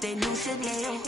that new Chanel.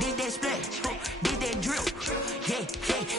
Did that splash, did that drip. Yeah,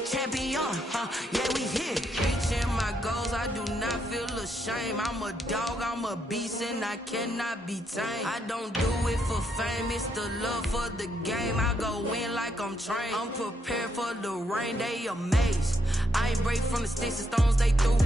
champion, yeah, we here. Reaching my goals, I do not feel ashamed. I'm a dog, I'm a beast, and I cannot be tamed. I don't do it for fame, it's the love for the game. I go in like I'm trained. I'm prepared for the rain, they amazed. I ain't break from the sticks and stones they threw.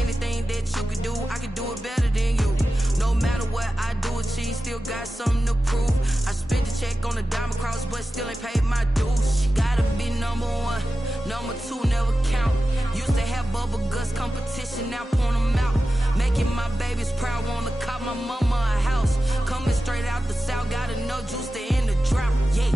Anything that you can do, I can do it better than you. No matter what I do achieve, still got something to prove. I spent the check on the diamond cross, but still ain't paid my dues. Gotta be number one, number two never count. Used to have bubble guts competition, now point them out. Making my babies proud, wanna cop my mama a house. Coming straight out the south, got enough juice to end the drought. Yeah,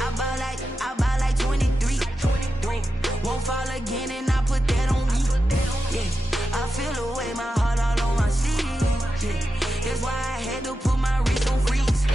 I buy like 23. Won't fall again, and I put that on me. Yeah, I feel the way, my heart all on my sleeve. Yeah, that's why I had to put my wrist on freeze.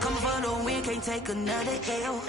Coming for the win, can't take another L.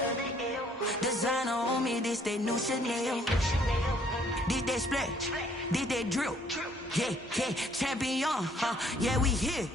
Designer on me, this that new Chanel. Did that splash, did that drip. Yeah, champion, yeah, we here.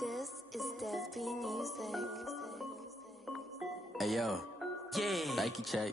This is Dfl Music. Hey yo. Yeah. Nike check.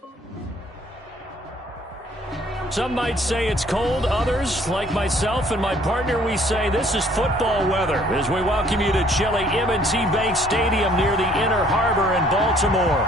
Some might say it's cold. Others, like myself and my partner, we say this is football weather as we welcome you to chilly M&T Bank Stadium near the Inner Harbor in Baltimore.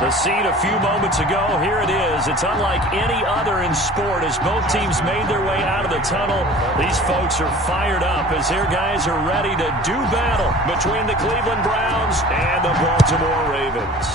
The scene a few moments ago, here it is. It's unlike any other in sport as both teams made their way out of the tunnel. These folks are fired up as their guys are ready to do battle between the Cleveland Browns and the Baltimore Ravens.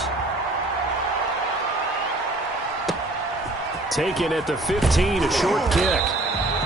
Taken at the 15, a short kick.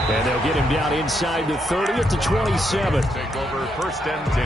And they'll get him down inside the 30 at the 27. Take over 1st and 10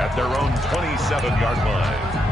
at their own 27-yard line.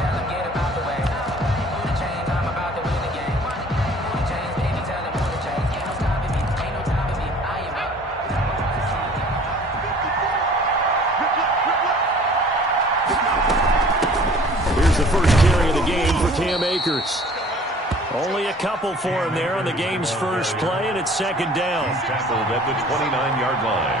Only a couple for him there on the game's first play, and it's 2nd down. Tackled at the 29-yard line.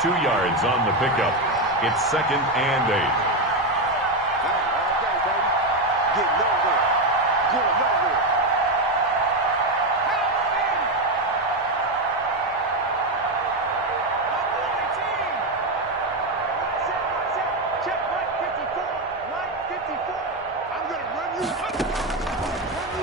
2 yards on the pickup. It's 2nd and 8.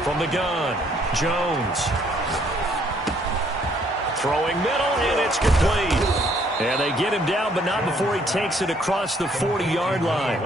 From the gun, Jones. Throwing middle, and it's complete. And they get him down, but not before he takes it across the 40-yard line.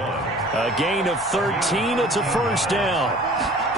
A gain of 13. It's a 1st down.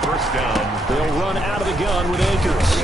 1st down. They'll run out of the gun with Akers.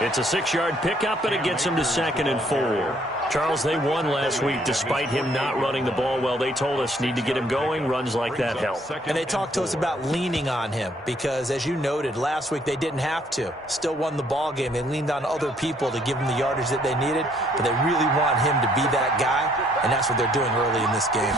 It's a 6-yard pickup, and it gets him to 2nd and 4. Charles, they won last week despite him not running the ball well. They told us need to get him going. Runs like that help. And they talked to us about leaning on him because, as you noted, last week they didn't have to. Still won the ball game. They leaned on other people to give them the yardage that they needed, but they really want him to be that guy, and that's what they're doing early in this game.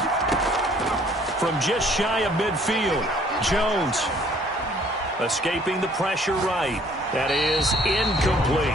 From just shy of midfield, Jones escaping the pressure right. That is incomplete.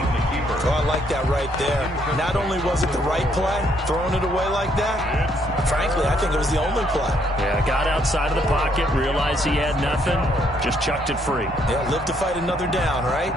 Oh, I like that right there. Not only was it the right play, throwing it away like that, frankly, I think it was the only play. Yeah, got outside of the pocket, realized he had nothing, just chucked it free. Yeah, live to fight another down, right?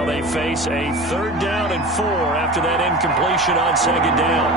Now they face a 3rd down and 4 after that incompletion on 2nd down.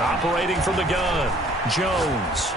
Operating from the gun, Jones.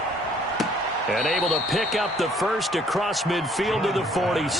And able to pick up the first across midfield to the 47.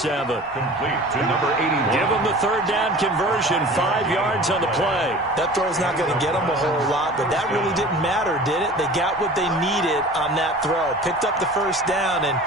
Complete to number 81. Give him the 3rd down conversion, 5 yards on the play. That throw's not going to get them a whole lot, but that really didn't matter, did it? They got what they needed on that throw. Picked up the 1st down, and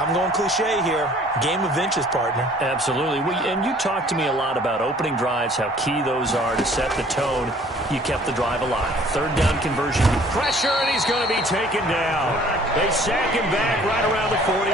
I'm going cliche here. Game of inches, partner. Absolutely. And you talked to me a lot about opening drives, how key those are to set the tone. You kept the drive alive. 3rd down conversion. Pressure, and he's going to be taken down. They sack him back right around the 44.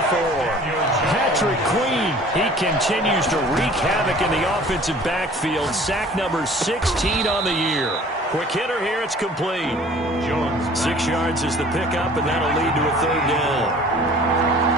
Patrick Queen, he continues to wreak havoc in the offensive backfield. Sack number 16 on the year. Quick hitter here, it's complete. Jones. 6 yards is the pickup, and that'll lead to a 3rd down.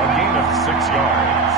A gain of 6 yards.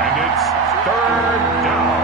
And it's 3rd down.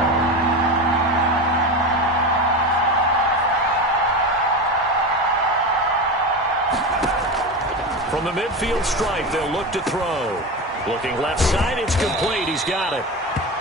From the midfield stripe, they'll look to throw. Looking left side, it's complete. He's got it.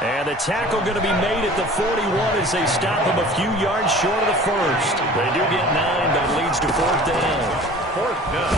And the tackle going to be made at the 41 as they stop him a few yards short of the first. They do get 9, but it leads to 4th down. 4th down.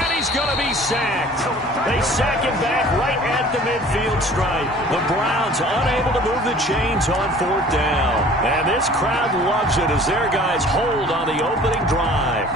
And he's going to be sacked. They sack him back right at the midfield stripe. The Browns unable to move the chains on 4th down. And this crowd loves it as their guys hold on the opening drive.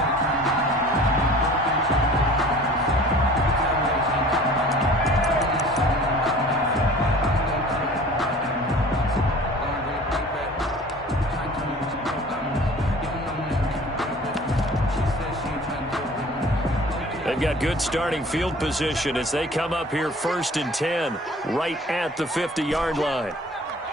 They've got good starting field position as they come up here 1st and 10, right at the 50-yard line.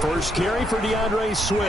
First carry for DeAndre Swift.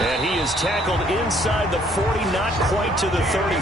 And he is tackled inside the 40, not quite to the 35.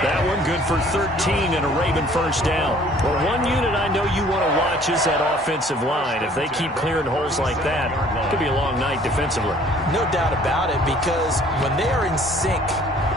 That one good for 13 and a Raven 1st down. Well, one unit I know you want to watch is that offensive line. If they keep clearing holes like that, it could be a long night defensively. No doubt about it, because when they are in sync,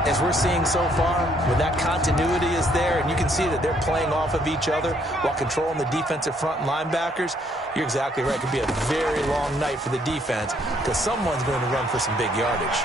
as we're seeing so far, when that continuity is there and you can see that they're playing off of each other while controlling the defensive front and linebackers, you're exactly right. It could be a very long night for the defense because someone's going to run for some big yardage.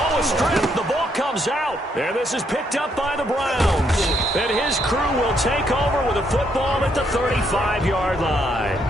Oh, a strip. The ball comes out. And this is picked up by the Browns. And his crew will take over with a football at the 35-yard line.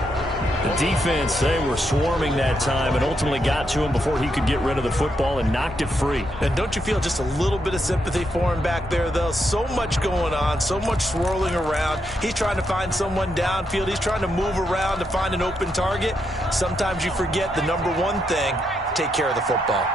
The defense, they were swarming that time and ultimately got to him before he could get rid of the football and knocked it free. And don't you feel just a little bit of sympathy for him back there, though? So much going on, so much swirling around. He's trying to find someone downfield. He's trying to move around to find an open target. Sometimes you forget the number one thing, take care of the football.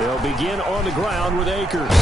They'll begin on the ground with Akers.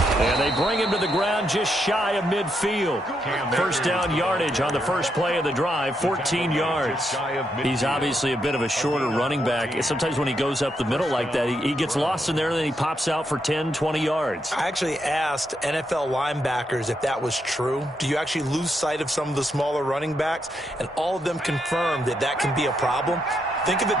And they bring him to the ground just shy of midfield. 1st down yardage on the first play of the drive, 14 yards. He's obviously a bit of a shorter running back. Sometimes when he goes up the middle like that, he gets lost in there and then he pops out for 10, 20 yards. I actually asked NFL linebackers if that was true. Do you actually lose sight of some of the smaller running backs? And all of them confirmed that that can be a problem. Think of it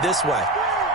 this way.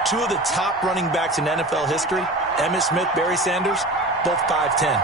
2 of the top running backs in NFL history, Emmitt Smith, Barry Sanders, both 5'10".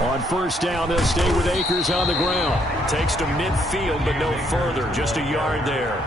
On 1st down, they'll stay with Akers on the ground. Takes to midfield, but no further. Just a yard there.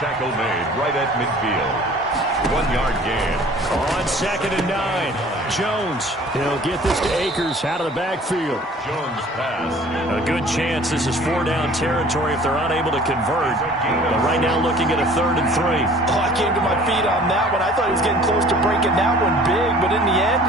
Tackle made right at midfield. 1-yard gain. On 2nd and 9. Jones. He'll get this to Akers out of the backfield. Jones pass. A good chance this is 4-down territory if they're unable to convert. But right now looking at a 3rd and 3. Oh, I came to my feet on that one. I thought he was getting close to breaking that one big, but in the end,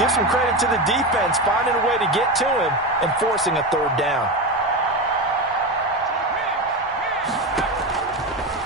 give some credit to the defense, finding a way to get to him and forcing a 3rd down.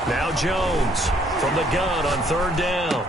Now Jones from the gun on 3rd down.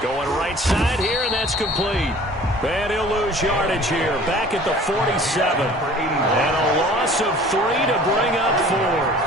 Going right side here, and that's complete. And he'll lose yardage here. Back at the 47. And a loss of 3 to bring up 4th.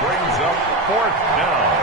Brings up 4th down.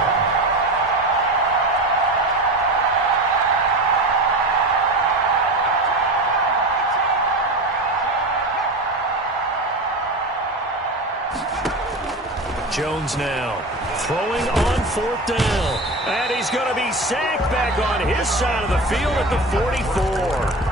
Jones now throwing on 4th down. And he's going to be sacked back on his side of the field at the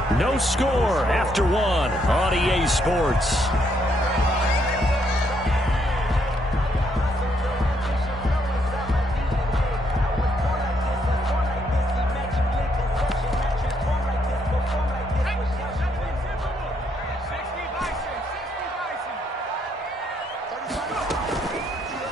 44. No score after 1 on EA Sports.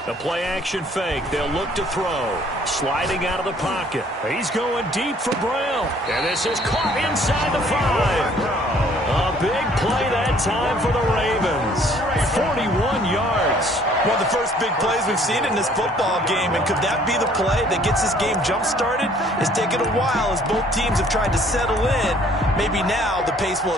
The play-action fake. They'll look to throw. Sliding out of the pocket. He's going deep for Brown. And this is caught inside the 5. A big play that time for the Ravens. 41 yards. One of the first big plays we've seen in this football game. And could that be the play that gets this game jump-started? It's taken a while as both teams have tried to settle in. Maybe now the pace will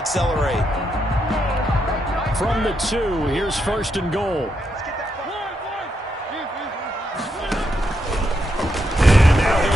accelerate. From the 2, here's 1st and goal.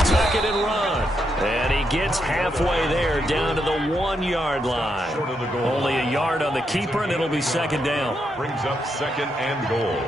Tuck it and run. And he gets halfway there down to the 1-yard line. Only a yard on the keeper, and it'll be 2nd down. Brings up 2nd and goal.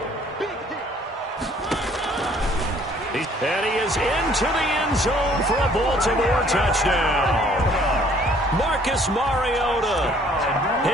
And he is into the end zone for a Baltimore touchdown. Marcus Mariota,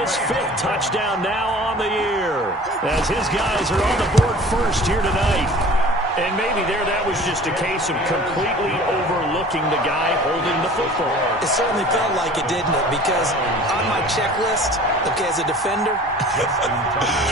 his 5th touchdown now on the year, as his guys are on the board first here tonight. And maybe that was just a case of completely overlooking the guy holding the football. It certainly felt like it, didn't it? Because on my checklist, okay, as a defender,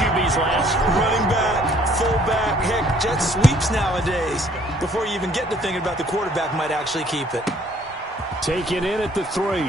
QB's last. Running back, fullback, heck, jet sweeps nowadays. Before you even get to thinking about the quarterback might actually keep it. Taken in at the 3.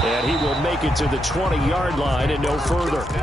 And he will make it to the 20-yard line and no further. 10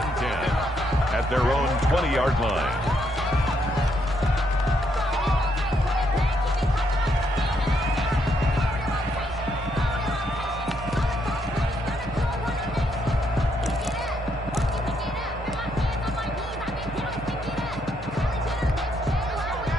at their own 20-yard line.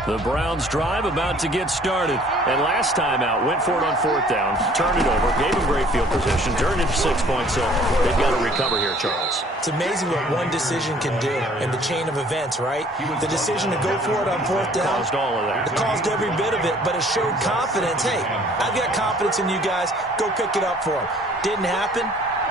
The Browns drive about to get started. And last time out, went for it on 4th down, turned it over, gave him great field position, turned it 6 points. So they've got to recover here, Charles. It's amazing what one decision can do in the chain of events, right? The decision to go for it on 4th down. Caused all of that. It caused every bit of it, but it showed confidence. Hey, I've got confidence in you guys. Go pick it up for them. Didn't happen.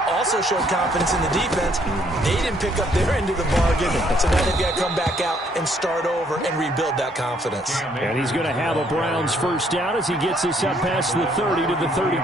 Also showed confidence in the defense. They didn't pick up their end of the bargain, so now they've got to come back out and start over and rebuild that confidence. And he's going to have a Browns 1st down as he gets this up past the 30 to the 32.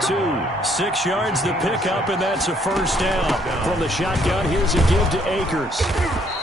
6 yards the pickup, and that's a 1st down. From the shotgun, here's a give to Akers.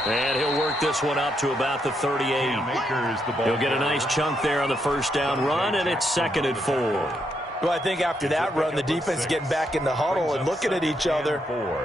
And he'll work this one up to about the 38. He'll get a nice chunk there on the 1st down run, and it's 2nd and 4. Well, I think after that run, the defense getting back in the huddle and looking at each other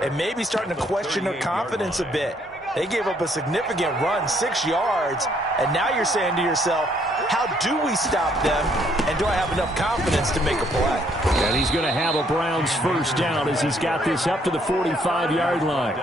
and maybe starting to question their confidence a bit. They gave up a significant run, 6 yards, and now you're saying to yourself, how do we stop them, and do I have enough confidence to make a play? And he's going to have a Browns 1st down as he's got this up to the 45-yard line.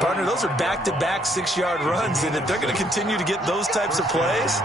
Partner, those are back-to-back 6-yard runs, and if they're going to continue to get those types of plays,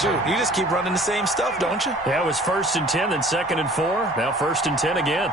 shoot, you just keep running the same stuff, don't you? Yeah, it was 1st and 10, then 2nd and 4, now 1st and 10 again.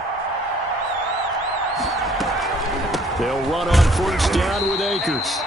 They'll run on 1st down with Akers.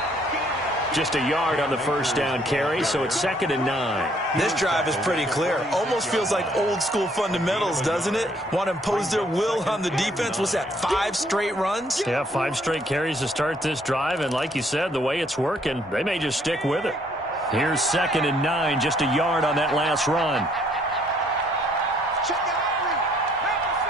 Just a yard on the 1st down carry, so it's 2nd and 9. This drive is pretty clear. Almost feels like old-school fundamentals, doesn't it? Want to impose their will on the defense. What's that, 5 straight runs? Yeah, 5 straight carries to start this drive, and like you said, the way it's working, they may just stick with it. Here's 2nd and 9, just a yard on that last run.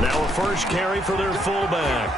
Now a 1st carry for their fullback.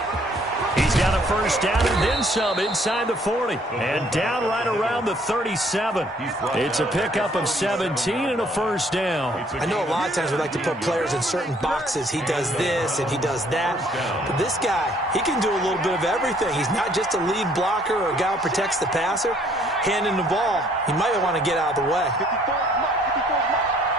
He's got a 1st down and then some inside the 40. And down right around the 37. It's a pickup of 17 and a 1st down. I know a lot of times we like to put players in certain boxes. He does this and he does that. But this guy, he can do a little bit of everything. He's not just a lead blocker or a guy who protects the passer. Handing the ball, he might want to get out of the way.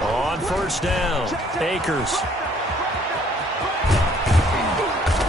On 1st down, Akers.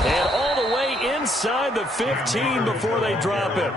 And all the way inside the 15 before they drop it.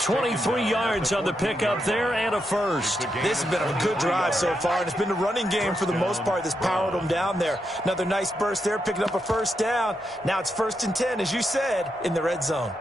23 yards on the pickup there and a first. This has been a good drive so far, and it's been the running game for the most part that's powered them down there. Another nice burst there, picking up a first down. Now it's 1st and 10, as you said, in the red zone.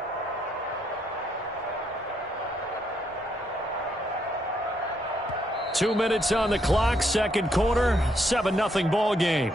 Two minutes on the clock, second quarter, 7-0 ball game.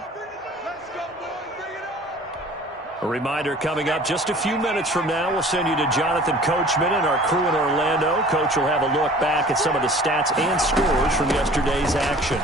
A reminder coming up just a few minutes from now, we'll send you to Jonathan Coachman and our crew in Orlando. Coach will have a look back at some of the stats and scores from yesterday's action.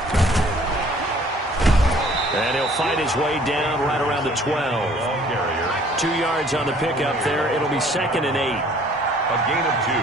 And he'll fight his way down right around the 12. 2 yards on the pickup there. It'll be 2nd and 8. A gain of 2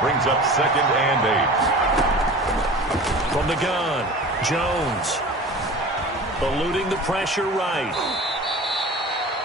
brings up 2nd and 8. From the gun, Jones. Eluding the pressure right.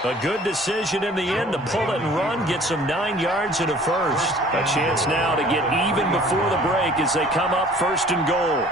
A good decision in the end to pull it and run, get some 9 yards and a first. A chance now to get even before the break as they come up 1st and goal.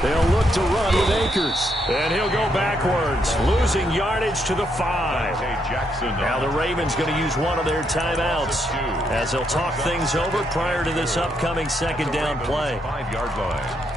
They'll look to run with Akers. And he'll go backwards, losing yardage to the 5. Now the Ravens going to use one of their timeouts as they'll talk things over prior to this upcoming 2nd down play. 5-yard line.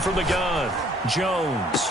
From the gun, Jones.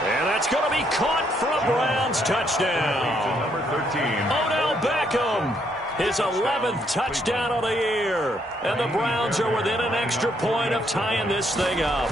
And that's going to be caught for a Browns touchdown. Number 13. Odell Beckham, his 11th touchdown of the year. And the Browns are within an extra point of tying this thing up.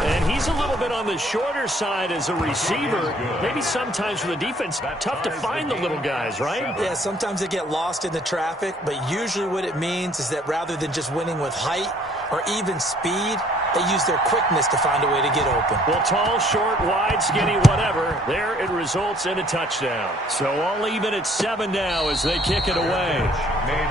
And he's a little bit on the shorter side as a receiver. Maybe sometimes for the defense, tough to find the little guys, right? Yeah, sometimes they get lost in the traffic, but usually what it means is that rather than just winning with height or even speed, they use their quickness to find a way to get open. Well, tall, short, wide, skinny, whatever, there it results in a touchdown. So all even at 7 now as they kick it away. Made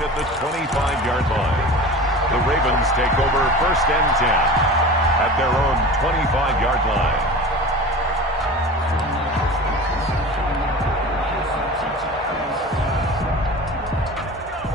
at the 25-yard line. The Ravens take over 1st and 10 at their own 25-yard line.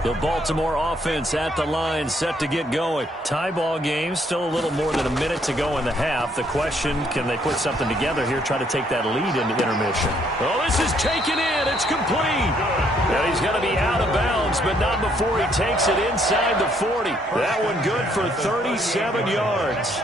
The Baltimore offense at the line, set to get going. Tie ball game, still a little more than a minute to go in the half. The question, can they put something together here, try to take that lead into intermission? Oh, this is taken in. It's complete. And he's going to be out of bounds, but not before he takes it inside the 40. That one good for 37 yards.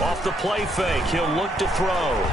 Off the play fake, he'll look to throw.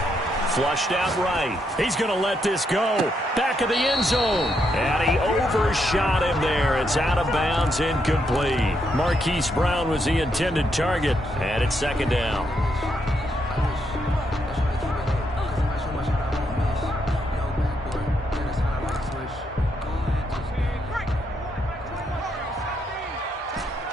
Flushed out right. He's going to let this go. Back of the end zone. And he overshot him there. It's out of bounds, incomplete. Marquise Brown was the intended target. And it's 2nd down.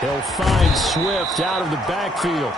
He'll find Swift out of the backfield.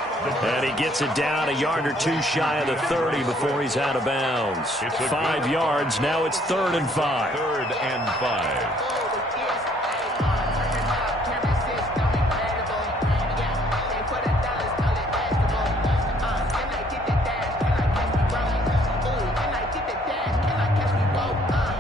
And he gets it down a yard or 2 shy of the 30 before he's out of bounds. 5 yards. Now it's 3rd and 5. 3rd and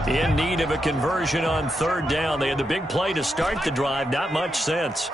5. In need of a conversion on 3rd down. They had the big play to start the drive. Not much sense.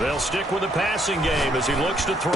They'll stick with the passing game as he looks to throw.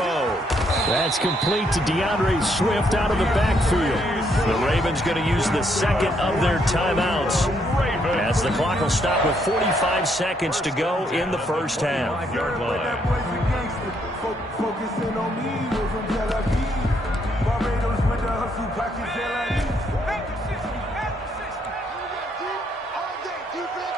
That's complete to DeAndre Swift out of the backfield. The Ravens going to use the 2nd of their timeouts as the clock will stop with 45 seconds to go in the first half.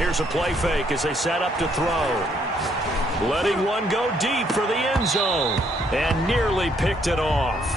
Here's a play fake as they set up to throw. Letting one go deep for the end zone. And nearly picked it off.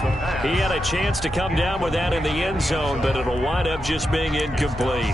He had a chance to come down with that in the end zone, but it'll wind up just being incomplete.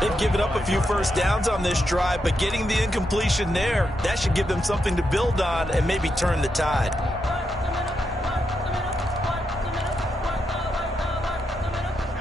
They've given up a few first downs on this drive, but getting the incompletion there, that should give them something to build on and maybe turn the tide.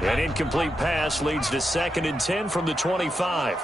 An incomplete pass leads to 2nd and 10 from the 25.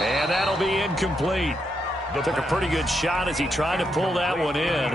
And that'll be incomplete. Took a pretty good shot as he tried to pull that one in.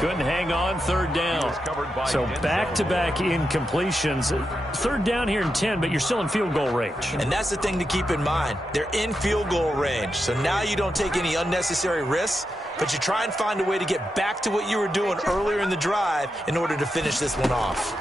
Couldn't hang on, 3rd down. So back-to-back incompletions. 3rd down here in 10, but you're still in field goal range. And that's the thing to keep in mind. They're in field goal range. So now you don't take any unnecessary risks, but you try and find a way to get back to what you were doing earlier in the drive in order to finish this one off.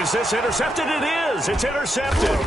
Is this intercepted? It is. It's intercepted.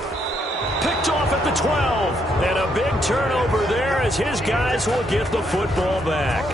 Picked off at the 12. And a big turnover there as his guys will get the football back.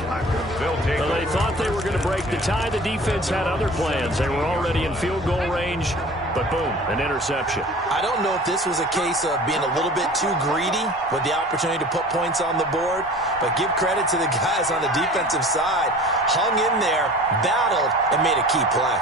So they thought they were going to break the tie. The defense had other plans. They were already in field goal range. But boom, an interception. I don't know if this was a case of being a little bit too greedy with the opportunity to put points on the board, but give credit to the guys on the defensive side. Hung in there, battled, and made a key play.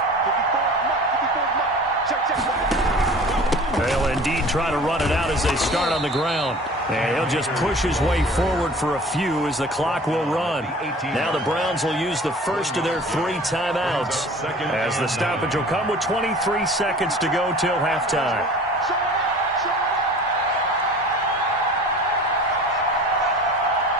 They'll indeed try to run it out as they start on the ground. And he'll just push his way forward for a few as the clock will run. Now the Browns will use the first of their 3 timeouts as the stoppage will come with 23 seconds to go till halftime.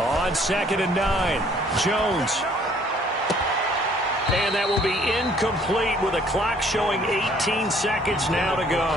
On 2nd and 9, Jones. And that will be incomplete with a clock showing 18 seconds now to go.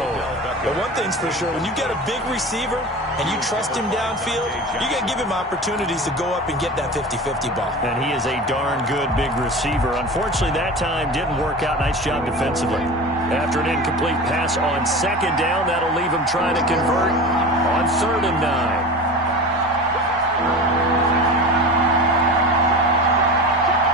But one thing's for sure, when you get a big receiver and you trust him downfield, you got to give him opportunities to go up and get that 50-50 ball. And he is a darn good big receiver. Unfortunately, that time didn't work out. Nice job defensively. After an incomplete pass on 2nd down, that'll leave him trying to convert on 3rd and 9.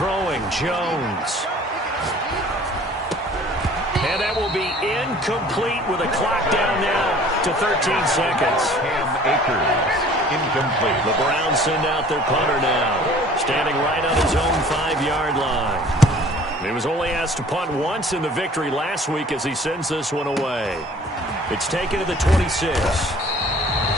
Throwing Jones. And that will be incomplete with a clock down now to 13 seconds. Incomplete. The Browns send out their punter now, standing right on his own 5-yard line. He was only asked to punt once in the victory last week as he sends this one away. It's taken to the 26.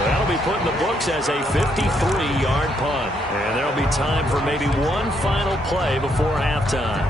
That'll be put in the books as a 53-yard punt. And there'll be time for maybe one final play before halftime.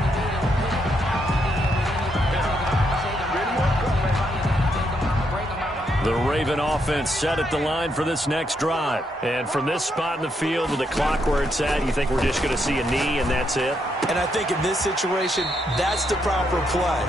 The Raven offense set at the line for this next drive. And from this spot in the field with the clock where it's at, you think we're just going to see a knee and that's it? And I think in this situation, that's the proper play.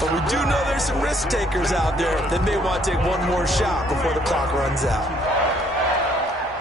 But we do know there's some risk takers out there that may want to take one more shot before the clock runs out.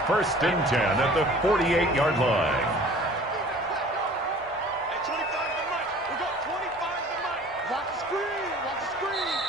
1st and 10 at the 48-yard line.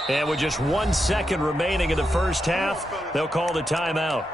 And with just 1 second remaining in the first half, they'll call the timeout.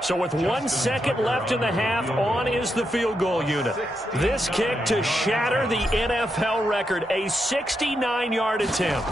So with 1 second left in the half, on is the field goal unit. This kick to shatter the NFL record, a 69-yard attempt.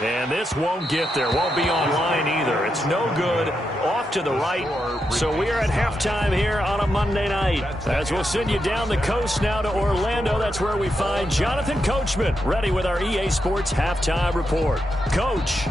And this won't get there, won't be online either. It's no good, off to the right. So we are at halftime here on a Monday night. As we'll send you down the coast now to Orlando, that's where we find Jonathan Coachman, ready with our EA Sports Halftime Report. Coach.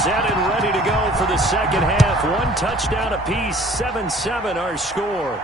Set and ready to go for the second half. 1 touchdown apiece, 7-7 our score.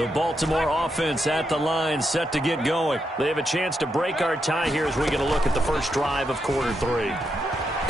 The Baltimore offense at the line, set to get going. They have a chance to break our tie here as we get a look at the first drive of quarter 3.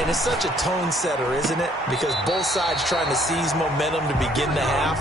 And it's such a tone setter, isn't it? Because both sides trying to seize momentum to begin the half.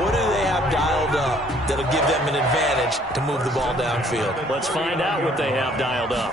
What do they have dialed up that'll give them an advantage to move the ball downfield? Let's find out what they have dialed up.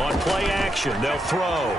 On play action, they'll throw.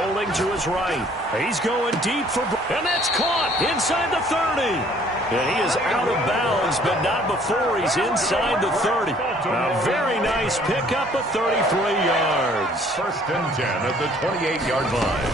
Rolling to his right. He's going deep for... And that's caught inside the 30. And he is out of bounds, but not before he's inside the 30. A very nice pickup of 33 yards. First and 10 at the 28-yard line.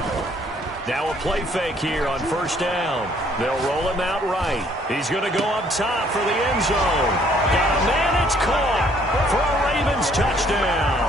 Now a play fake here on first down. They'll roll him out right. He's going to go up top for the end zone. Got a man, it's caught for a Ravens touchdown.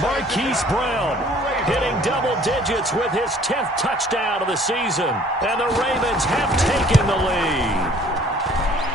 Marquise Brown hitting double digits with his 10th touchdown of the season. And the Ravens have taken the lead.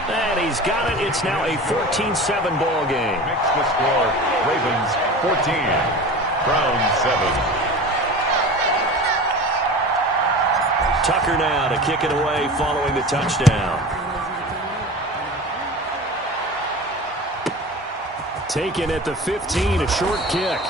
And he's got it. It's now a 14-7 ball game. Makes the score Ravens 14, Browns 7. Tucker now to kick it away following the touchdown. Taken at the 15, a short kick.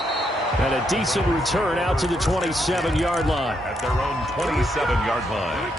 And a decent return out to the 27-yard line. At their own 27-yard line.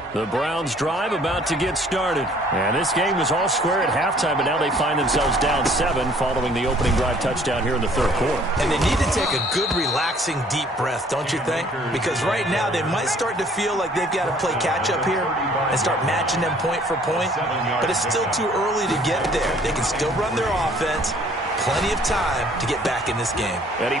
The Browns drive about to get started. And this game was all square at halftime, but now they find themselves down 7 following the opening drive touchdown here in the third quarter. And they need to take a good, relaxing, deep breath, don't you think? Because right now they might start to feel like they've got to play catch-up here and start matching them point for point. But it's still too early to get there. They can still run their offense. Plenty of time to get back in this game. And he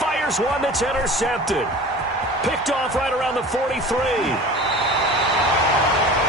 fires one that's intercepted. Picked off right around the 43.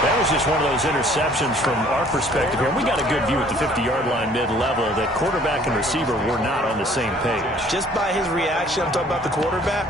That was just one of those interceptions from our perspective here. We got a good view at the 50-yard line mid-level that quarterback and receiver were not on the same page. Just by his reaction, I'm talking about the quarterback,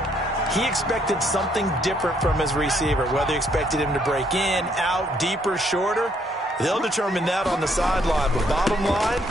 he expected something different from his receiver, whether he expected him to break in, out, deeper, shorter. They'll determine that on the sideline. But bottom line,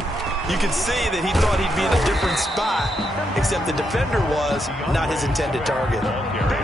you can see that he thought he'd be in a different spot, except the defender was not his intended target.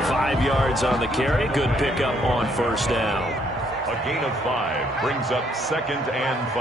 5 yards on the carry. Good pickup on first down. A gain of 5 brings up 2nd and 5.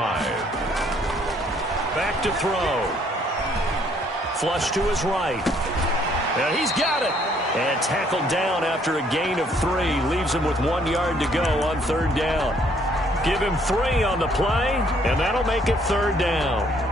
Back to throw. Flush to his right. And he's got it. And tackled down after a gain of 3. Leaves him with 1 yard to go on third down. Give him 3 on the play, and that'll make it third down.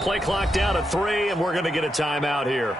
Play clock down at 3, and we're going to get a timeout here.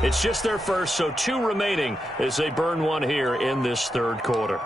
It's just their first, so 2 remaining as they burn 1 here in this third quarter.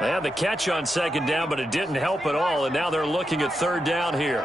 They had the catch on second down, but it didn't help at all, and now they're looking at third down here.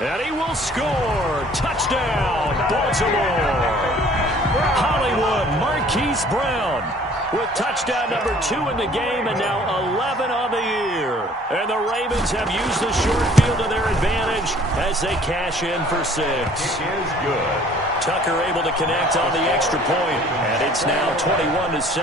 And he will score. Touchdown, Baltimore. Hollywood Marquise Brown with touchdown number 2 in the game and now 11 on the year. And the Ravens have used the short field to their advantage as they cash in for 6. It is good. Tucker able to connect on the extra point, and it's now 21-7.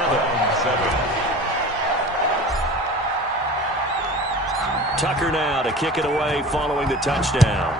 Tucker now to kick it away following the touchdown.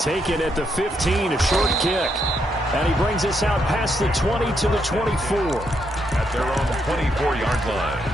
Taken at the 15, a short kick. And he brings us out past the 20 to the 24. At their own 24-yard line.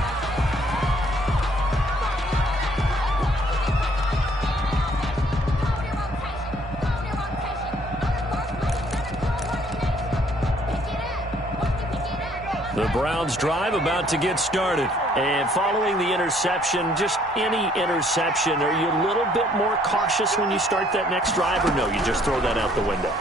The Browns drive about to get started. And following the interception, just any interception, are you a little bit more cautious when you start that next drive, or no, you just throw that out the window?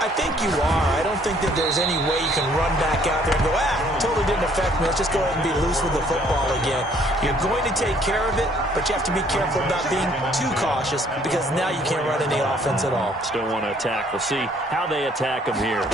I think you are. I don't think that there's any way you can run back out there and go, totally didn't affect me. Let's just go ahead and be loose with the football again. You're going to take care of it, but you have to be careful about being too cautious because now you can't run any offense at all. Still want to attack. We'll see how they attack him here.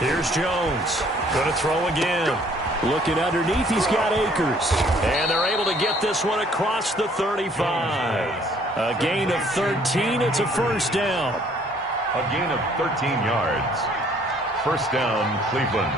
Here's Jones. Going to throw again. Looking underneath, he's got Akers. And they're able to get this one across the 35. A gain of 13. It's a first down. A gain of 13 yards. First down, Cleveland.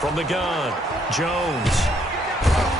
From the gun, Jones.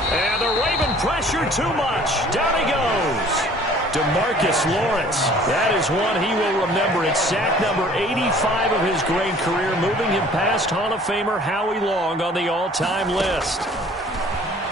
And the Raven pressure too much. Down he goes. DeMarcus Lawrence. That is one he will remember. It's sack number 85 of his great career, moving him past Hall of Famer Howie Long on the all-time list.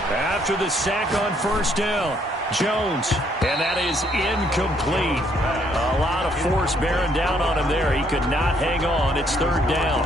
After the sack on first down, Jones, and that is incomplete. A lot of force bearing down on him there. He could not hang on. It's third down.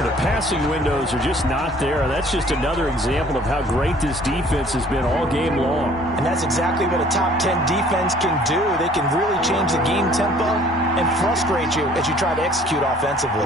The passing windows are just not there. That's just another example of how great this defense has been all game long. And that's exactly what a top 10 defense can do. They can really change the game tempo and frustrate you as you try to execute offensively.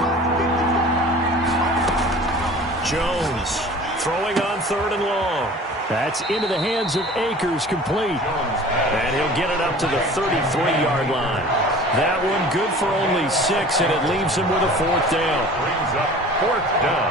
Jones throwing on third and long. That's into the hands of Akers, complete. And he'll get it up to the 33-yard line. That one good for only 6, and it leaves him with a fourth down. Brings up fourth down.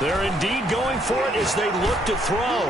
They're indeed going for it as they look to throw.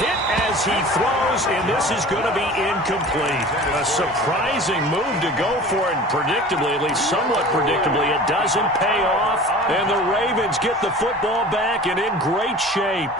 Hit as he throws, and this is going to be incomplete. A surprising move to go for it, and predictably, at least somewhat predictably, it doesn't pay off, and the Ravens get the football back and in great shape.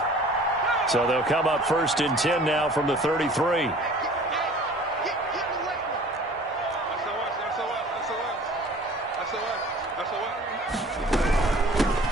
So they'll come up first and 10 now from the 33.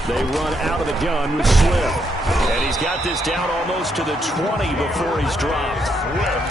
They run out of the gun with Swift. And he's got this down almost to the 20 before he's dropped.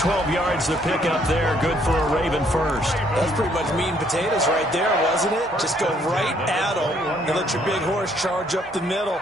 12 yards to pick up there. Good for a Raven first. That's pretty much meat and potatoes right there, wasn't it? Just go right at them and let your big horse charge up the middle.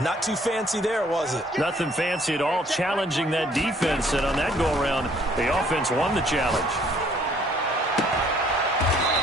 Not too fancy there, was it? Nothing fancy at all. Challenging that defense, and on that go-around, the offense won the challenge.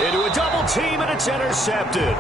Into a double team, and it's intercepted.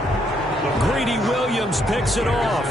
Greedy Williams picks it off.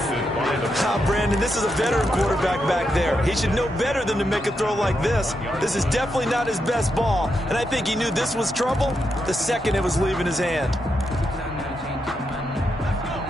Brandon, this is a veteran quarterback back there. He should know better than to make a throw like this. This is definitely not his best ball, and I think he knew this was trouble the second it was leaving his hand.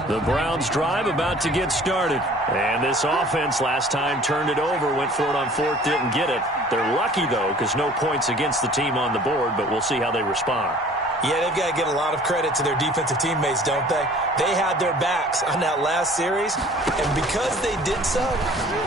The Browns drive about to get started. And this offense last time turned it over, went for it on fourth, didn't get it. They're lucky, though, because no points against the team on the board, but we'll see how they respond. Yeah, they've got to get a lot of credit to their defensive teammates, don't they? They had their backs on that last series, and because they did so,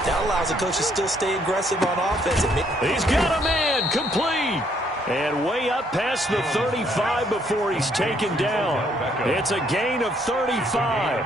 that allows the coach to still stay aggressive on offense. He's got a man, complete. And way up past the 35 before he's taken down. It's a gain of 35.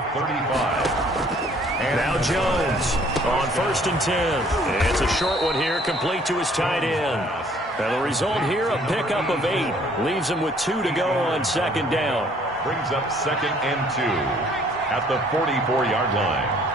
And now Jones on first and 10. It's a short one here, complete to his tight end. And the result here, a pickup of 8. Leaves him with 2 to go on second down. Brings up second and 2 at the 44-yard line.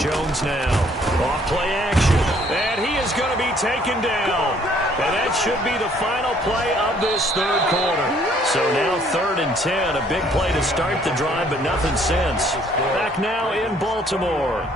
Jones now, off play action, and he is going to be taken down. And that should be the final play of this third quarter. So now third and 10, a big play to start the drive, but nothing since. Back now in Baltimore.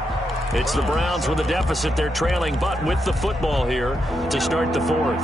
It's the Browns with a deficit. They're trailing, but with the football here to start the fourth.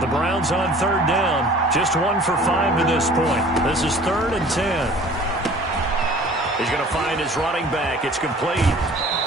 The Browns on third down, just 1 for 5 to this point. This is third and 10. He's going to find his running back. It's complete.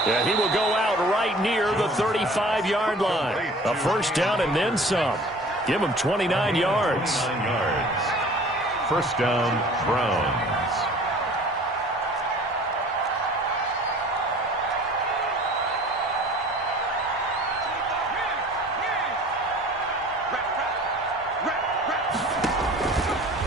Yeah, he will go out right near the 35-yard line. A first down and then some. Give him 29 yards. First down, Browns.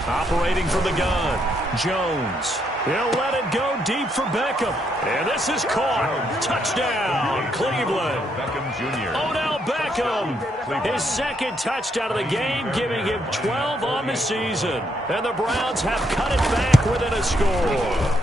Operating from the gun, Jones. He'll let it go deep for Beckham. And this is caught. Touchdown, Cleveland. Beckham Jr. Odell Beckham, his second touchdown of the game, giving him 12 on the season. And the Browns have cut it back within a score.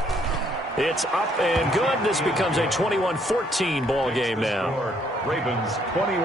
It's up and good. This becomes a 21-14 ball game now. Ravens 21.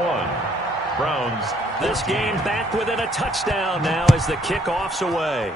Browns. This game back within a touchdown now as the kickoff's away.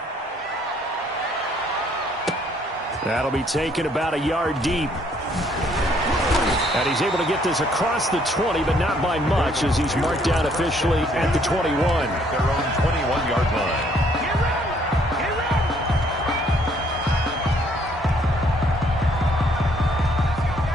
That'll be taken about a yard deep. And he's able to get this across the 20, but not by much, as he's marked down officially at the 21. At their own 21-yard line.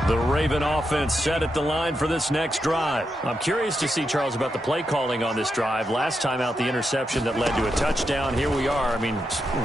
The Raven offense set at the line for this next drive. I'm curious to see, Charles, about the play calling on this drive. Last time out, the interception that led to a touchdown. Here we are. I mean,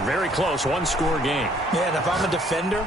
very close, one-score game. Yeah, and if I'm a defender,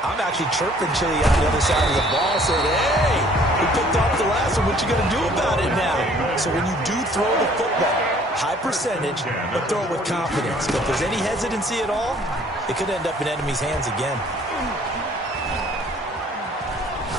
I'm actually chirping Chili on the other side of the ball, saying, hey, we picked off the last one. What you going to do about it now? So when you do throw the football, high percentage, but throw it with confidence. But if there's any hesitancy at all, it could end up in enemy's hands again.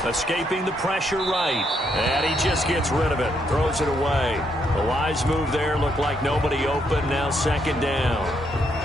Escaping the pressure right. And he just gets rid of it. Throws it away. The wise move there. Looked like nobody open. Now second down.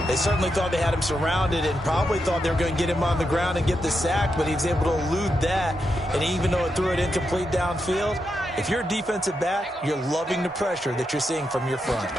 They certainly thought they had him surrounded and probably thought they were going to get him on the ground and get the sack, but he was able to elude that. And even though it threw it incomplete downfield, if you're a defensive back, you're loving the pressure that you're seeing from your front.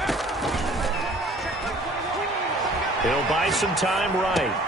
He'll buy some time right.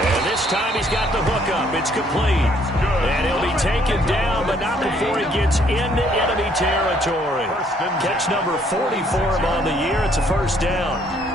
And this time he's got the hook up. It's complete. And he'll be taken down, but not before he gets into enemy territory. Catch number 40 for him on the year. It's a first down.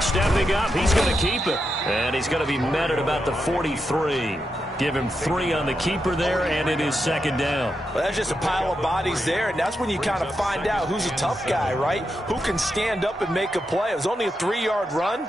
Stepping up, he's going to keep it. And he's going to be met at about the 43. Give him 3 on the keeper there, and it is second down. Well, that's just a pile of bodies there, and that's when you kind of find out who's a tough guy, right? Who can stand up and make a play. It was only a 3-yard run,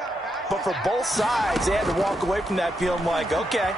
but for both sides, they had to walk away from that feeling like, okay,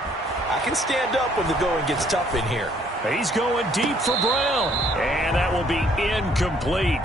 I can stand up when the going gets tough in here. He's going deep for Brown, and that will be incomplete.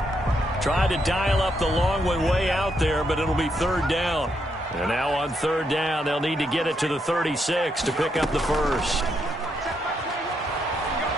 Tried to dial up the long one way out there, but it'll be third down. And now on third down, they'll need to get it to the 36 to pick up the first.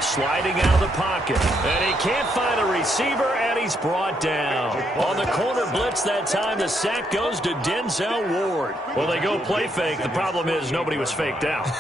Sliding out of the pocket. And he can't find a receiver, and he's brought down. On the corner blitz that time, the sack goes to Denzel Ward. Well, they go play fake. The problem is nobody was faked out.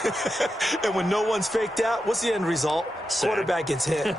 And when no one's faked out, what's the end result? Sack. Quarterback gets hit.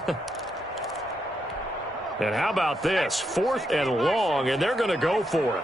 And how about this? 4th and long, and they're going to go for it.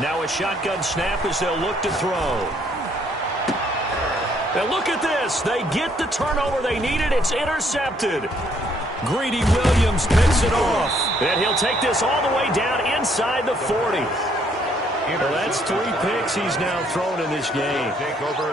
Now a shotgun snap as they'll look to throw. And look at this. They get the turnover they needed. It's intercepted. Greedy Williams picks it off. And he'll take this all the way down inside the 40. Well, that's 3 picks he's now thrown in this game.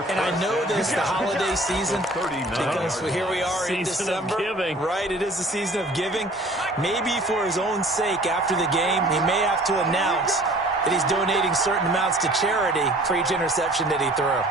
And I know this, the holiday season, because here we are in December. Right, it is the season of giving. Maybe for his own sake, after the game, he may have to announce that he's donating certain amounts to charity for each interception that he threw.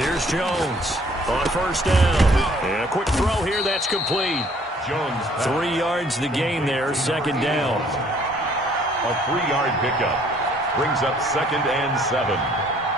Here's Jones on first down. And a quick throw here, that's complete. Jones. 3 yards the gain there, second down. A 3-yard pickup brings up 2nd and 7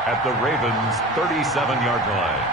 at the Ravens' 37-yard line.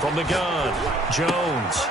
From the gun, Jones.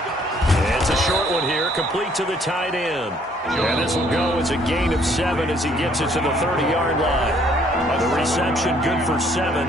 And it's a short one here, complete to the tight end. And this will go as a gain of 7 as he gets it to the 30-yard line. The reception good for 7.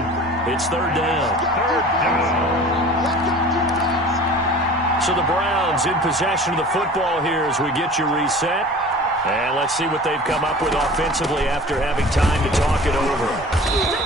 It's third down. Third down. So the Browns in possession of the football here as we get you reset. And let's see what they've come up with offensively after having time to talk it over.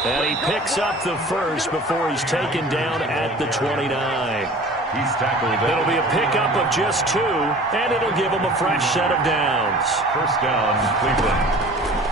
And he picks up the first before he's taken down at the 29. He's tackled. It'll be a pickup of just 2, and it'll give him a fresh set of downs. First down, Cleveland.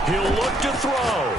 He'll look to throw.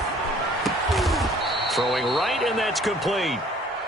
Throwing right, and that's complete.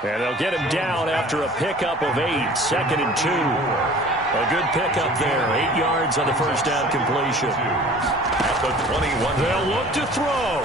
And they'll get him down after a pickup of 8, 2nd and 2. A good pickup there, 8 yards on the first down completion. At the 21. They'll look to throw.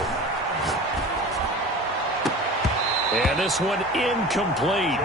And this one incomplete.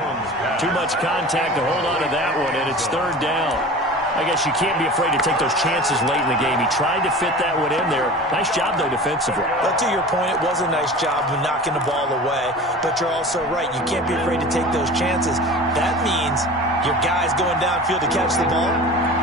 Too much contact to hold on to that one, and it's 3rd down. I guess you can't be afraid to take those chances late in the game. He tried to fit that one in there. Nice job, though, defensively. But to your point, it was a nice job of knocking the ball away. But you're also right. You can't be afraid to take those chances. That means your guys going downfield to catch the ball,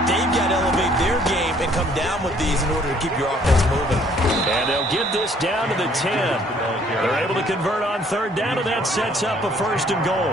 they've got to elevate their game and come down with these in order to keep your offense moving. And they'll get this down to the 10. They're able to convert on 3rd down, and that sets up a 1st and goal.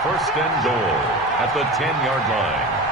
1st and goal at the 10-yard line.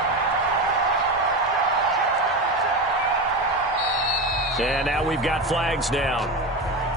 And now we've got flags down.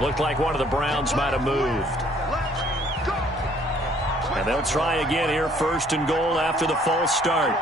Looked like one of the Browns might have moved. And they'll try again here, 1st and goal after the false start.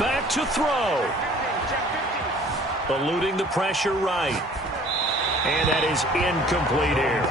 Back to throw. Eluding the pressure right. And that is incomplete here.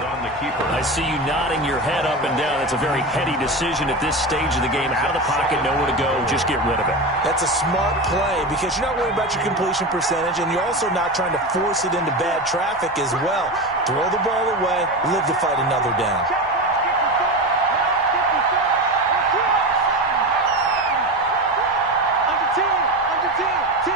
I see you nodding your head up and down. That's a very heady decision at this stage of the game. Out of the pocket, nowhere to go. Just get rid of it. That's a smart play because you're not worried about your completion percentage, and you're also not trying to force it into bad traffic as well. Throw the ball away, live to fight another down.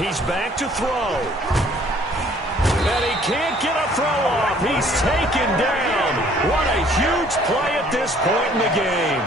He's back to throw. And he can't get a throw off. He's taken down. What a huge play at this point in the game.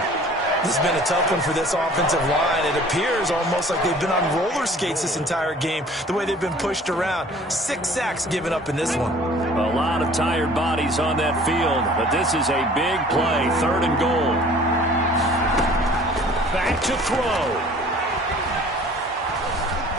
This has been a tough one for this offensive line. It appears almost like they've been on roller skates this entire game, the way they've been pushed around. 6 sacks given up in this one. A lot of tired bodies on that field, but this is a big play. 3rd and goal. Back to throw.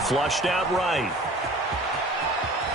Flushed out right.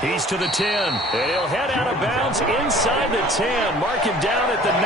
He's to the 10, and he'll head out of bounds inside the 10. Mark him down at the 9.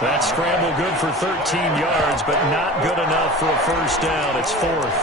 That scramble good for 13 yards, but not good enough for a 1st down. It's 4th.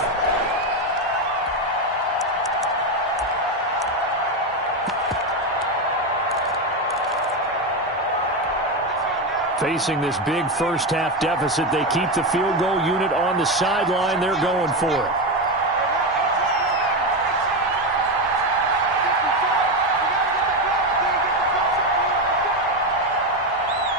Facing this big first-half deficit, they keep the field goal unit on the sideline. They're going for it.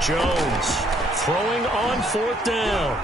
Jones throwing on 4th down.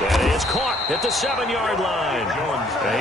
That is caught at the 7-yard line.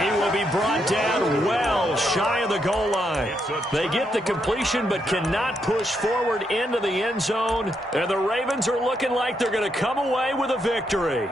He will be brought down well shy of the goal line. They get the completion but cannot push forward into the end zone. And the Ravens are looking like they're going to come away with a victory.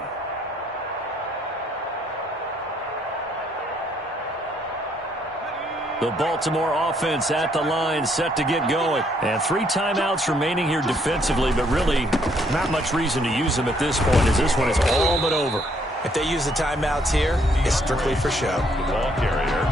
The Baltimore offense at the line, set to get going. And 3 timeouts remaining here defensively, but really not much reason to use them at this point, as this one is all but over. If they use the timeouts here, it's strictly for show. The ball carrier.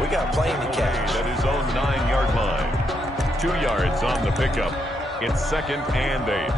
We got a plane to catch. At his own 9-yard line. 2 yards on the pickup. It's 2nd and 8.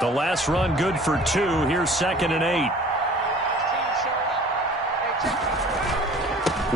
The last run good for 2. Here's 2nd and 8.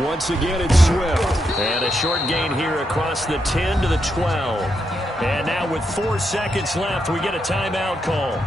Once again, it's Swift. And a short gain here across the 10 to the 12. And now with 4 seconds left, we get a timeout call.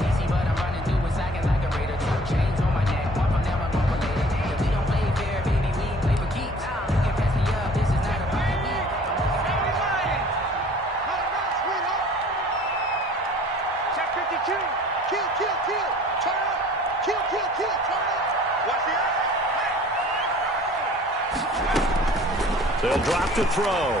They'll drop to throw.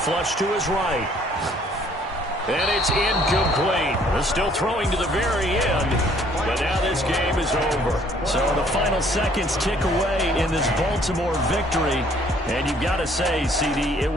Flush to his right. And it's incomplete. They're still throwing to the very end. But now this game is over. So the final seconds tick away in this Baltimore victory. And you've got to say, CD, it